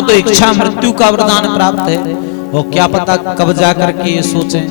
को तो इच्छा मृत्यु का वरदान प्राप्त है, और क्या पता कब जाकर के ये सोचें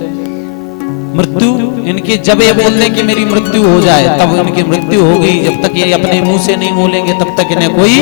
मृत्यु इनकी, जब ये बोल दें कि मेरी मृत्यु हो जाए तब इनकी मृत्यु होगी। जब तक ये अपने मुंह से नहीं बोलेंगे तब तक इन्हें कोई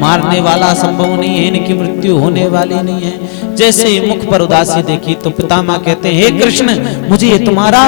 मारने वाला संभव नहीं है, इनकी मृत्यु होने वाली नहीं है। जैसे ही मुख पर उदासी देखी तो पितामह कहते हैं, हे कृष्ण, मुझे ये तुम्हारा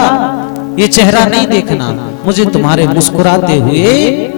ये चेहरा नहीं देखना, मुझे तुम्हारे मुस्कुराते हुए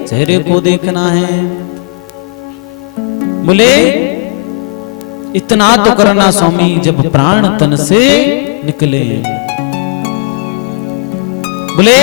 चेहरे को देखना है। बोले इतना तो करना स्वामी जब प्राण तन से निकले। बोले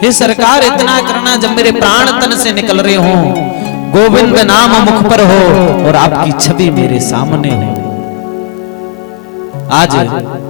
हे सरकार, इतना करना जब मेरे प्राण तन से निकल रहे हो, गोविंद नाम मुख पर हो और आपकी छवि मेरे सामने हो। आज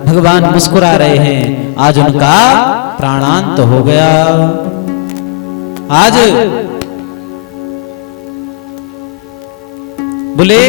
भगवान मुस्कुरा रहे हैं, आज उनका प्राणांत हो गया। आज बोले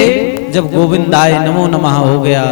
जब गोविंद आए नमो नमः हो गया,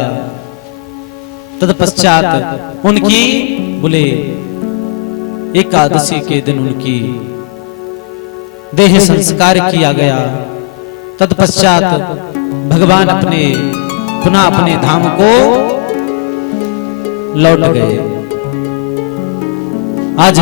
तत्पश्चात उनकी बोले एकादशी के दिन उनकी देह संस्कार किया गया। तत्पश्चात भगवान पुनः अपने धाम को लौट गए। आज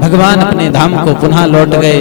भगवान अपने धाम को पुनः लौट गए।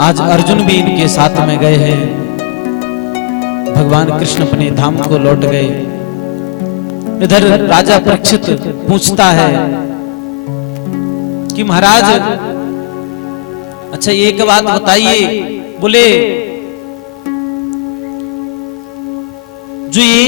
आज अर्जुन भी इनके साथ में गए हैं। भगवान कृष्ण अपने धाम को लौट गए। इधर राजा परीक्षित पूछता है कि महाराज अच्छा एक बात बताइए, बोले जो ये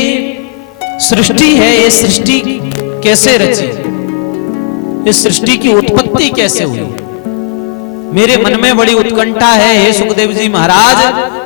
सृष्टि है, ये सृष्टि कैसे रची, इस सृष्टि की उत्पत्ति कैसे हुई? मेरे मन में बड़ी उत्कंठा है, हे सुखदेव जी महाराज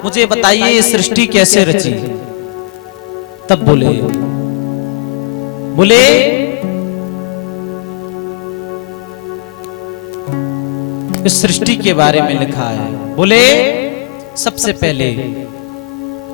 मुझे बताइए ये सृष्टि कैसे रची। तब बोले इस सृष्टि के बारे में लिखा है। बोले सबसे पहले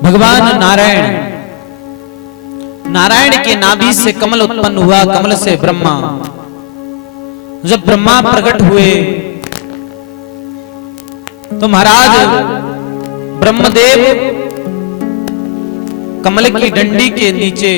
भगवान नारायण के नाभि से कमल उत्पन्न हुआ, कमल से ब्रह्मा। जब ब्रह्मा प्रकट हुए तो महाराज ब्रह्मदेव कमल की डंडी के नीचे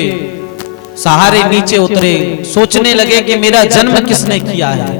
सहारे नीचे उतरे, सोचने लगे कि मेरा जन्म किसने किया है।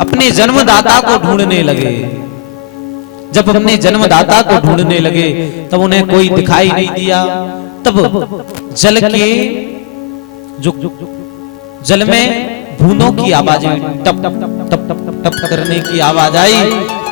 अपने जन्मदाता को ढूंढने लगे। जब अपने जन्मदाता को ढूंढने लगे तब उन्हें कोई दिखाई नहीं दिया। तब जल के जो जल में बूंदों की आवाज टप टप टप टप टप करने की आवाज आई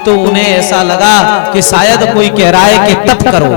तो उन्हें ऐसा लगा कि शायद कोई कह रहा है कि तप करो,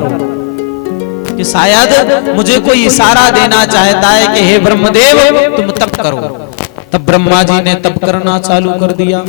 कि शायद मुझे कोई इशारा देना चाहता है कि हे ब्रह्मदेव तुम तप करो। तब ब्रह्मा जी ने तप करना चालू कर दिया।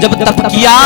जब तप किया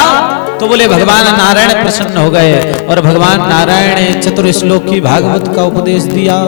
तो बोले भगवान नारायण प्रसन्न हो गए और भगवान नारायण ने चतुर्श्लोकी भागवत का उपदेश दिया।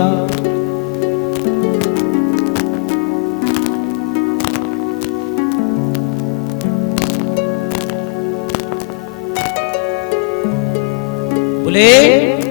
बोले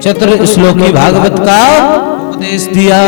चतुर्श्लोकी भागवत का उपदेश दिया।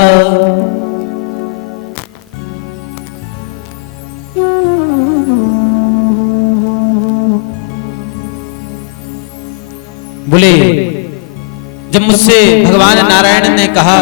बोले जब मुझसे भगवान नारायण ने कहा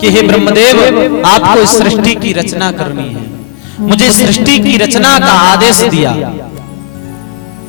कि हे ब्रह्मदेव आपको इस सृष्टि की रचना करनी है, मुझे सृष्टि की रचना का आदेश दिया।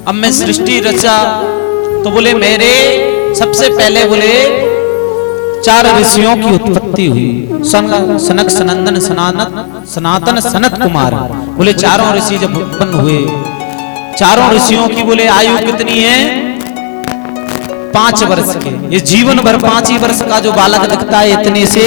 अब मैं सृष्टि रचा तो बोले मेरे सबसे पहले बोले 4 ऋषियों की उत्पत्ति हुई। सनक सनंदन सनातन सनत कुमार। बोले चारों ऋषि जब उत्पन्न हुए, चारों ऋषियों की बोले आयु कितनी है? 5 वर्ष के। ये जीवन भर 5 ही वर्ष का जो बालक दिखता है इतने से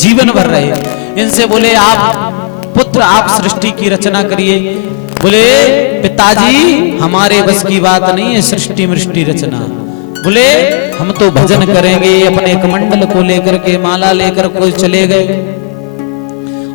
जीवन भर रहे। इनसे बोले आप पुत्र आप सृष्टि की रचना करिए। बोले पिताजी हमारे बस की बात नहीं है सृष्टि मृष्टि रचना। बोले हम तो भजन करेंगे। अपने कमंडल को लेकर के माला लेकर कोई चले गए।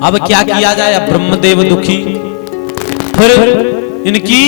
अब क्या किया जाए? अब ब्रह्मदेव दुखी। फिर इनकी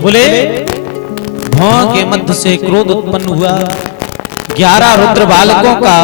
बोले भौं के मध्य से क्रोध उत्पन्न हुआ। 11 रुद्र बालकों का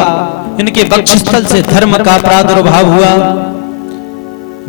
इनके वक्षस्थल से धर्म का प्रादुर्भाव हुआ।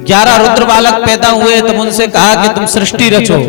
11 रुद्र बालक पैदा हुए। तब उनसे कहा कि तुम सृष्टि रचो।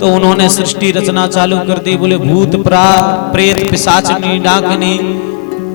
तो उन्होंने सृष्टि रचना चालू कर दी। बोले भूत प्रेत पिशाचनी डाकनी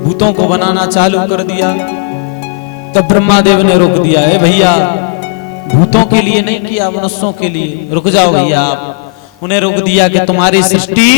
भूतों को बनाना चालू कर दिया। तब ब्रह्मा देव ने रोक दिया, है भैया भूतों के लिए नहीं किया, मनुष्यों के लिए, रुक जाओ भैया आप। उन्हें रोक दिया कि तुम्हारी सृष्टि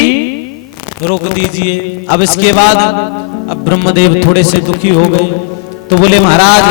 रोक दीजिए। अब इसके बाद अब ब्रह्मदेव थोड़े से दुखी हो गए, तो बोले महाराज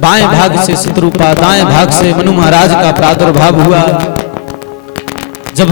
बाएं भाग से शत्रुपा, दाएं भाग से मनु महाराज का प्रादुर्भाव हुआ। जब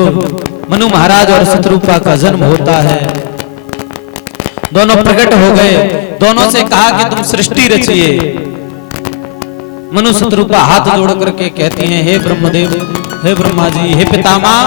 मनु महाराज और शत्रुपा का जन्म होता है, दोनों प्रकट हो गए, दोनों से कहा कि तुम सृष्टि रचिए। मनु शत्रुपा हाथ जोड़ करके कहती हैं, हे ब्रह्मदेव, हे ब्रह्मा जी, हे पितामह,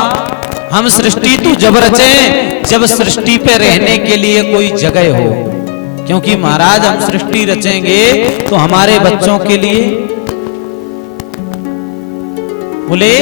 हम सृष्टि तो जब रचें जब सृष्टि पे रहने के लिए कोई जगह हो, क्योंकि महाराज हम सृष्टि रचेंगे तो हमारे बच्चों के लिए। बोले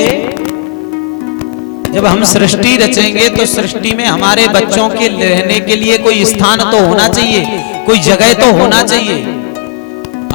जब हम सृष्टि रचेंगे तो सृष्टि में हमारे बच्चों के रहने के लिए कोई स्थान तो होना चाहिए, कोई जगह तो होना चाहिए।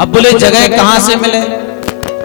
अब बोले जगह कहां से मिले?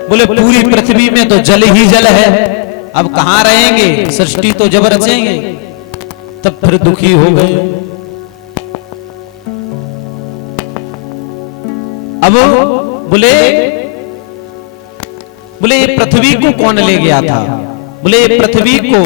बोले पूरी पृथ्वी में तो जल ही जल है, अब कहां रहेंगे? सृष्टि तो जब रचेंगे। तब फिर दुखी हो गए। अब बोले पृथ्वी को कौन ले गया था? बोले पृथ्वी को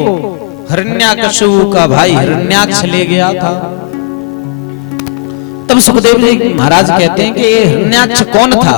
हिरण्याकशु का भाई हिरण्याक्ष ले गया था। तब सुखदेव जी महाराज कहते हैं कि ये हिरण्याक्ष कौन था,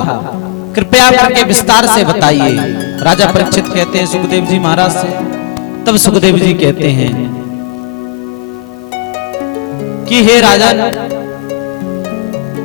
कृपया करके विस्तार से बताइए। राजा परीक्षित कहते हैं सुखदेव जी महाराज से। तब सुखदेव जी कहते हैं कि हे राजन,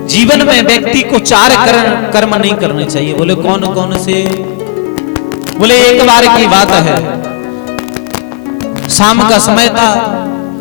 जीवन में व्यक्ति को 4 कर्म नहीं करने चाहिए। बोले कौन कौन से? बोले एक बार की बात है, शाम का समय था,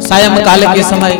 सायंकाल के समय।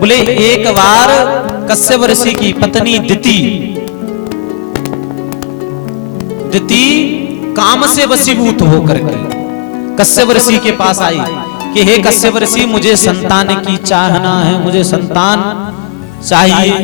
बोले एक बार कश्यप ऋषि की पत्नी दिति काम से वशीभूत होकर के कश्यप ऋषि के पास आई कि हे कश्यप ऋषि, मुझे संतान की चाहना है, मुझे संतान चाहिए।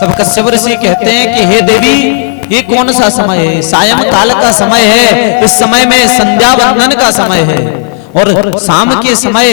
तब कश्यप ऋषि कहते हैं कि हे देवी, ये कौन सा समय है? सायंकाल का समय है, इस समय में संध्या वंदन का समय है, और शाम के समय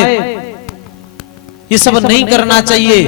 ये सब नहीं करना चाहिए।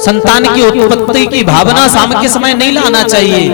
संतान की उत्पत्ति की भावना शाम के समय नहीं लाना चाहिए,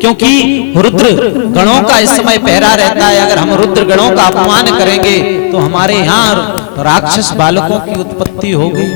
क्योंकि रुद्र गणों का इस समय पहरा रहता है। अगर हम रुद्र गणों का अपमान करेंगे तो हमारे यहाँ राक्षस बालकों की उत्पत्ति होगी।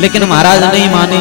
लेकिन महाराज नहीं माने।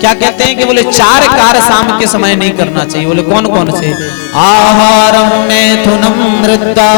क्या कहते हैं कि बोले 4 कार्य शाम के समय नहीं करना चाहिए। बोले कौन कौन से? आहारम मैथुनम मृदा।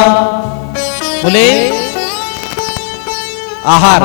बोले आहार,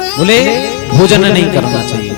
बोले भोजन नहीं करना चाहिए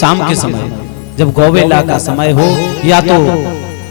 शाम के समय। जब गौवेला का समय हो, या तो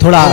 थोड़ा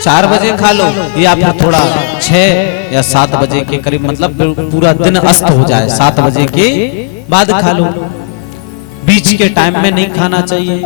4 बजे खा लो, या फिर थोड़ा 6 या 7 बजे के करीब, मतलब पूरा दिन अस्त हो जाए 7 बजे के बाद खा लो। बीच के टाइम में नहीं खाना चाहिए।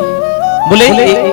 बोले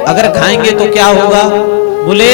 अगर खाएंगे तो क्या होगा? बोले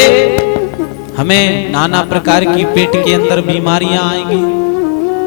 हमें नाना प्रकार की पेट के अंदर बीमारियां आएंगी।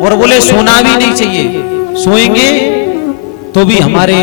और बोले सोना भी नहीं चाहिए, सोएंगे तो भी हमारे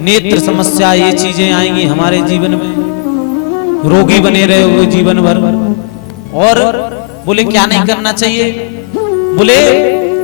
नेत्र समस्या, ये चीजें आएंगी हमारे जीवन में, रोगी बने रहे हुए जीवन भर। और बोले क्या नहीं करना चाहिए? बोले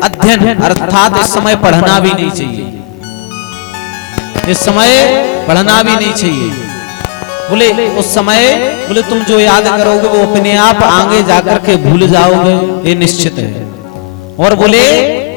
अध्ययन, अर्थात इस समय पढ़ना भी नहीं चाहिए, इस समय पढ़ना भी नहीं चाहिए। बोले उस समय बोले तुम जो याद करोगे वो अपने आप आगे जाकर के भूल जाओगे, ये निश्चित है। और बोले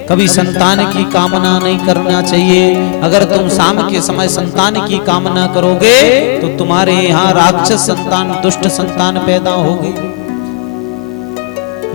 कभी संतान की कामना नहीं करना चाहिए। अगर तुम शाम के समय संतान की कामना करोगे तो तुम्हारे यहाँ राक्षस संतान, दुष्ट संतान पैदा होगी।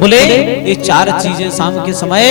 बोले ये 4 चीजें शाम के समय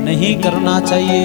नहीं करना चाहिए।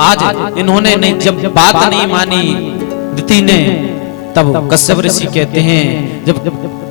आज इन्होंने नहीं, जब बात नहीं मानी दिति ने, तब कश्यप ऋषि कहते हैं जब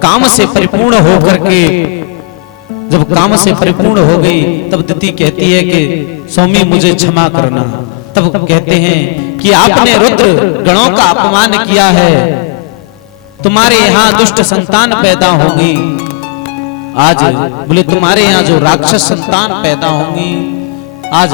काम से परिपूर्ण होकर के, जब काम से परिपूर्ण हो गई, तब दिति कहती है कि स्वामी मुझे क्षमा करना। तब कहते हैं कि आपने रुद्र गणों का अपमान किया है, तुम्हारे यहाँ दुष्ट संतान पैदा होंगी। आज बोले तुम्हारे यहाँ जो राक्षस संतान पैदा होंगी, आज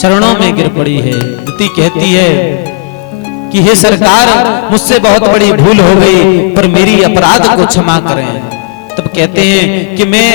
चरणों में गिर पड़ी है। दुती कहती है कि हे सरकार, मुझसे बहुत बड़ी भूल हो गई, पर मेरी अपराध को क्षमा करें। तब कहते हैं कि मैं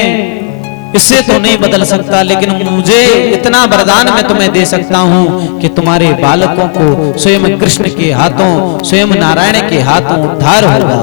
इससे तो नहीं बदल सकता, लेकिन मुझे इतना वरदान मैं तुम्हें दे सकता हूं कि तुम्हारे बालकों को स्वयं कृष्ण के हाथों, स्वयं नारायण के हाथों उद्धार होगा।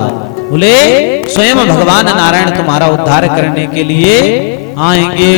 बोले स्वयं भगवान नारायण तुम्हारा उद्धार करने के लिए आएंगे।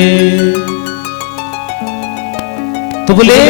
तो बोले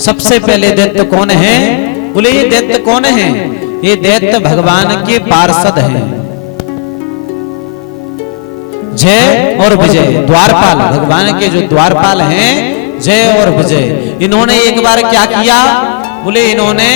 सबसे पहले दैत्य कौन है? बोले ये दैत्य कौन है? ये दैत्य भगवान के पार्षद हैं, जय और विजय, द्वारपाल। भगवान के जो द्वारपाल हैं जय और विजय, इन्होंने एक बार क्या किया? बोले इन्होंने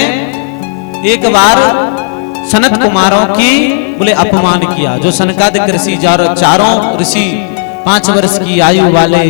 एक बार सनत कुमारों की बोले अपमान किया। जो सनकादिक ऋषि चारों ऋषि 5 वर्ष की आयु वाले,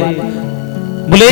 बोले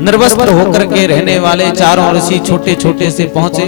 निर्वस्त्र होकर के रहने वाले चारों ऋषि छोटे छोटे से पहुंचे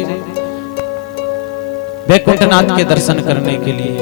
वैकुंठनाथ के दर्शन करने के लिए।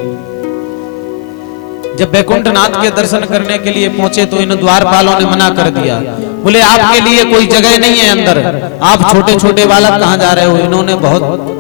जब वैकुंठनाथ के दर्शन करने के लिए पहुंचे तो इन द्वारपालों ने मना कर दिया। बोले आपके लिए कोई जगह नहीं है अंदर, आप छोटे छोटे बालक कहां जा रहे हो? इन्होंने बहुत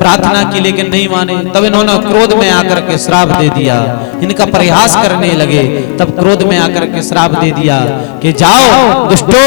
प्रार्थना की लेकिन नहीं माने। तब इन्होंने क्रोध में आकर के श्राप दे दिया। इनका परिहास करने लगे, तब क्रोध में आकर के श्राप दे दिया कि जाओ दुष्टो,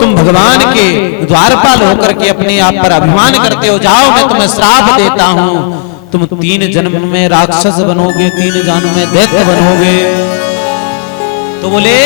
तुम भगवान के द्वारपाल होकर के अपने आप पर अभिमान करते हो, जाओ मैं तुम्हें श्राप देता हूं, तुम 3 जन्म में राक्षस बनोगे, 3 जन्म में दैत्य बनोगे। तो बोले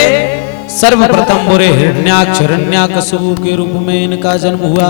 सर्वप्रथम बोले हिरण्याक्ष हिरण्याकशिपु के रूप में इनका जन्म हुआ।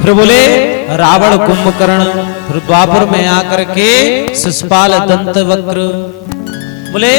फिर बोले रावण कुंभकर्ण, फिर द्वापर में आकर के शिशुपाल दंतवक्र। बोले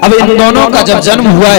अब इन दोनों का जब जन्म हुआ